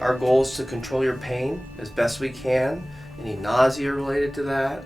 Our goal is to control your pain as best we can, any nausea related to that.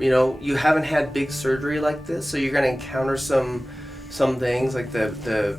You haven't had big surgery like this, so you're going to encounter some things like the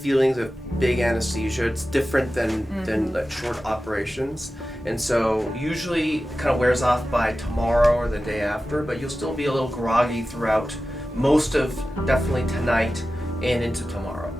feelings of big anesthesia. It's different than like short operations, and so usually kind of wears off by tomorrow or the day after, but you'll still be a little groggy throughout most of definitely tonight and into tomorrow.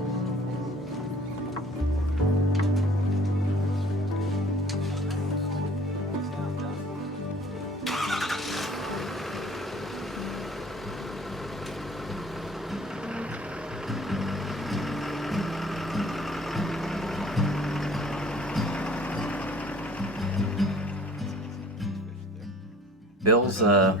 Bill's a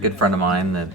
good friend of mine that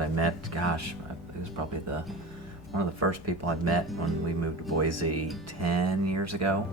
I met. Gosh, he was probably one of the first people I met when we moved to Boise 10 years ago.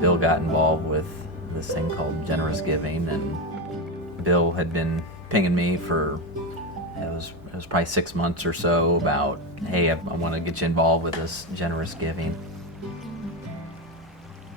Bill got involved with this thing called generous giving, and Bill had been pinging me for it was probably 6 months or so about, hey, I want to get you involved with this generous giving.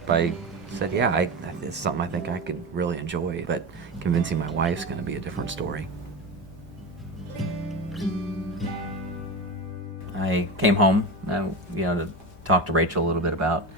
I said, yeah, it's something I think I could really enjoy, but convincing my wife's going to be a different story. I came home, to talk to Rachel a little bit about,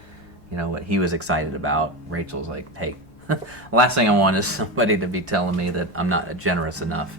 what he was excited about. Rachel's like, hey, the last thing I want is somebody to be telling me that I'm not generous enough.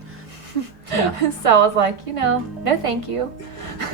Yeah. So I was like, no thank you.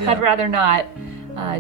Yeah. I'd rather not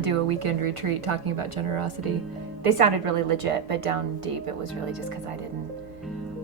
do a weekend retreat talking about generosity. They sounded really legit, but down deep it was really just because I didn't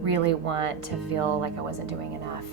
really want to feel like I wasn't doing enough.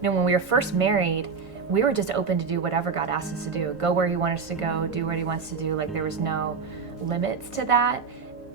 When we were first married, we were just open to do whatever God asked us to do. Go where he wanted us to go, do what he wants to do. Like, there was no limits to that.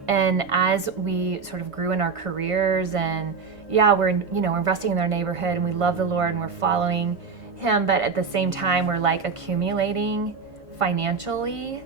And as we sort of grew in our careers, and we're investing in our neighborhood, and we love the Lord and we're following him, but at the same time we're like accumulating financially.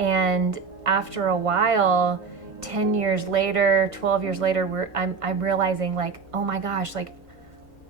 And after a while, 10 years later, 12 years later, I'm realizing, like, oh my gosh, like,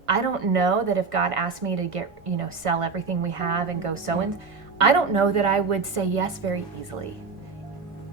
I don't know that if God asked me to get, sell everything we have and go I don't know that I would say yes very easily.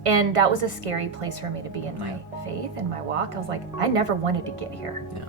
And that was a scary place for me to be in my faith and my walk. I was like, I never wanted to get here. Yeah.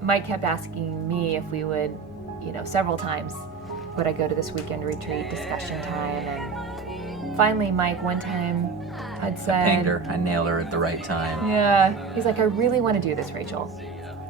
Mike kept asking me if we would, several times, would I go to this weekend retreat discussion time? And finally, Mike, one time, had said, I pinged her. I nailed her at the right time. Yeah. He's like, I really want to do this, Rachel.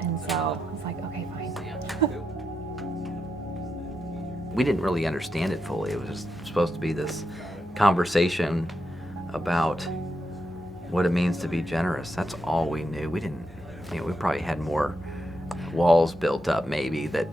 And so I was like, okay, fine. We didn't really understand it fully. It was just supposed to be this conversation about what it means to be generous. That's all we knew. We didn't, we probably had more walls built up maybe that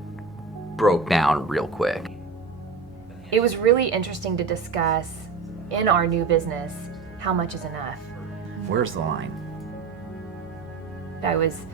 broke down real quick. It was really interesting to discuss in our new business, how much is enough? Where's the line? I was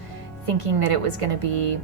thinking that it was going to be,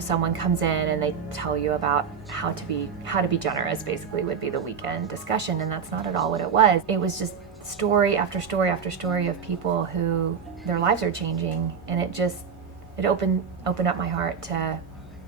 someone comes in and they tell you about how to be generous, basically, would be the weekend discussion, and that's not at all what it was. It was just story after story after story of people who their lives are changing, and it opened up my heart to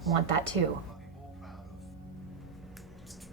want that too.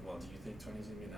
Well, do you think 20 is going to be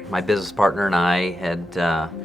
enough? My business partner and I had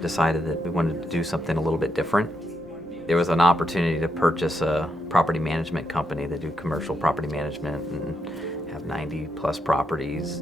decided that we wanted to do something a little bit different. There was an opportunity to purchase a property management company that do commercial property management and have 90 plus properties.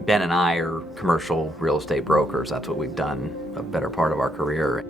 Ben and I are commercial real estate brokers. That's what we've done a better part of our career.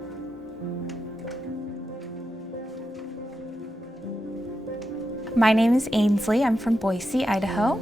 My name is Ainsley. I'm from Boise, Idaho.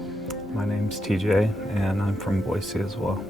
My name's TJ, and I'm from Boise as well.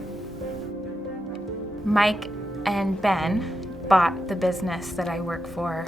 Mike and Ben bought the business that I work for.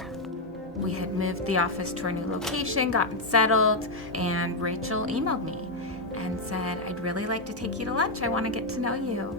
We had moved the office to our new location, gotten settled, and Rachel emailed me and said, I'd really like to take you to lunch. I want to get to know you.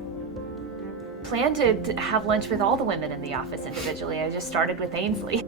Planned to have lunch with all the women in the office individually. I just started with Ainsley.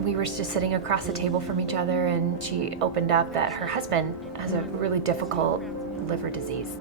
We were just sitting across the table from each other, and she opened up that her husband has a really difficult liver disease.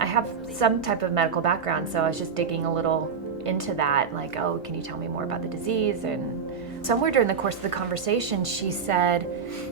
I have some type of medical background, so I was just digging a little into that, like, oh, can you tell me more about the disease? And somewhere during the course of the conversation, she said,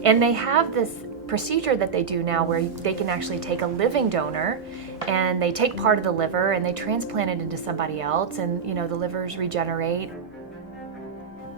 and they have this procedure that they do now where they can actually take a living donor and they take part of the liver and they transplant it into somebody else, and the livers regenerate.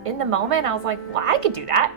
In the moment, I was like, well, I could do that.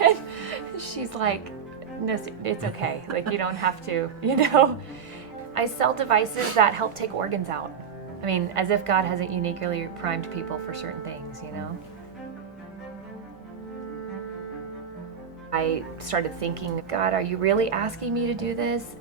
And she's like, no, it's okay. Like, you don't have to, I sell devices that help take organs out. I mean, as if God hasn't uniquely primed people for certain things, I started thinking, God, are you really asking me to do this?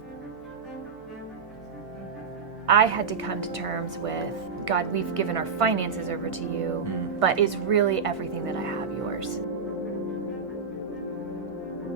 I had to come to terms with, God, we've given our finances over to you, but is really everything that I have yours?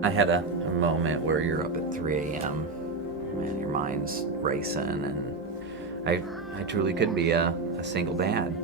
I had a moment where you're up at 3 a.m. and your mind's racing, and I truly could be a single dad.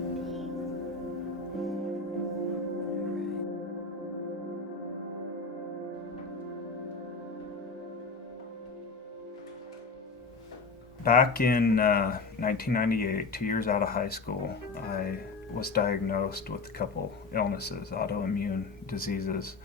Back in 1998, 2 years out of high school, I was diagnosed with a couple illnesses, autoimmune diseases.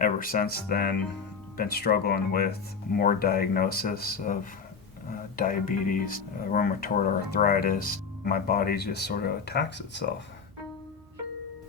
Ever since then, been struggling with more diagnosis of diabetes, rheumatoid arthritis. My body just sort of attacks itself.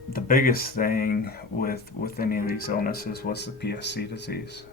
The biggest thing with any of these illnesses was the PSC disease.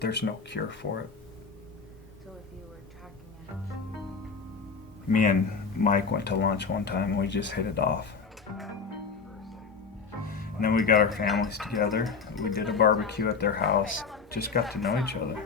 There's no cure for it. So if you were tracking it. Me and Mike went to lunch one time and we just hit it off. And then we got our families together. We did a barbecue at their house. Just got to know each other.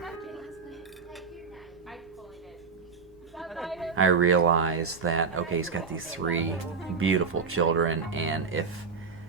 I realized that, okay, he's got these 3 beautiful children, and if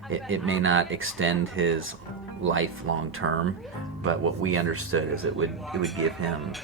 it may not extend his life long term, but what we understood is it would give him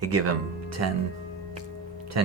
it'd give him 10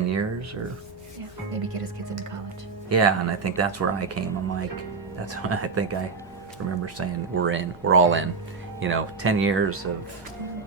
years, or Yeah, maybe get his kids into college. yeah, and I think that's where I came. I'm like, that's when I think I remember saying, we're all in, 10 years of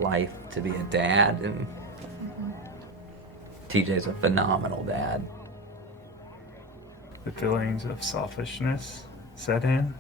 life to be a dad, and TJ's a phenomenal dad. The feelings of selfishness set in,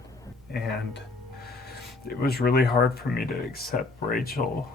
and it was really hard for me to accept Rachel,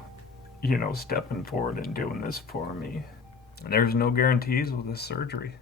stepping forward and doing this for me. And there's no guarantees with this surgery.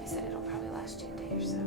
I said it'll probably last you a day or so.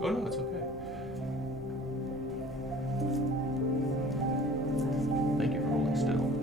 Oh no, it's okay. Thank you for holding still.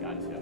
Gotcha.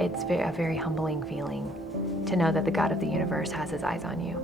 It's a very humbling feeling to know that the God of the universe has his eyes on you.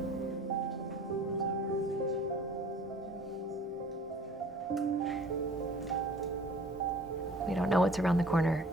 We don't know what's around the corner,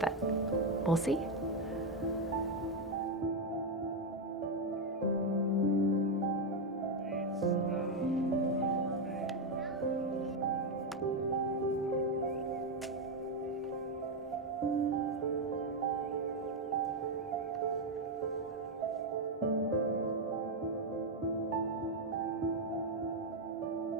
but we'll see.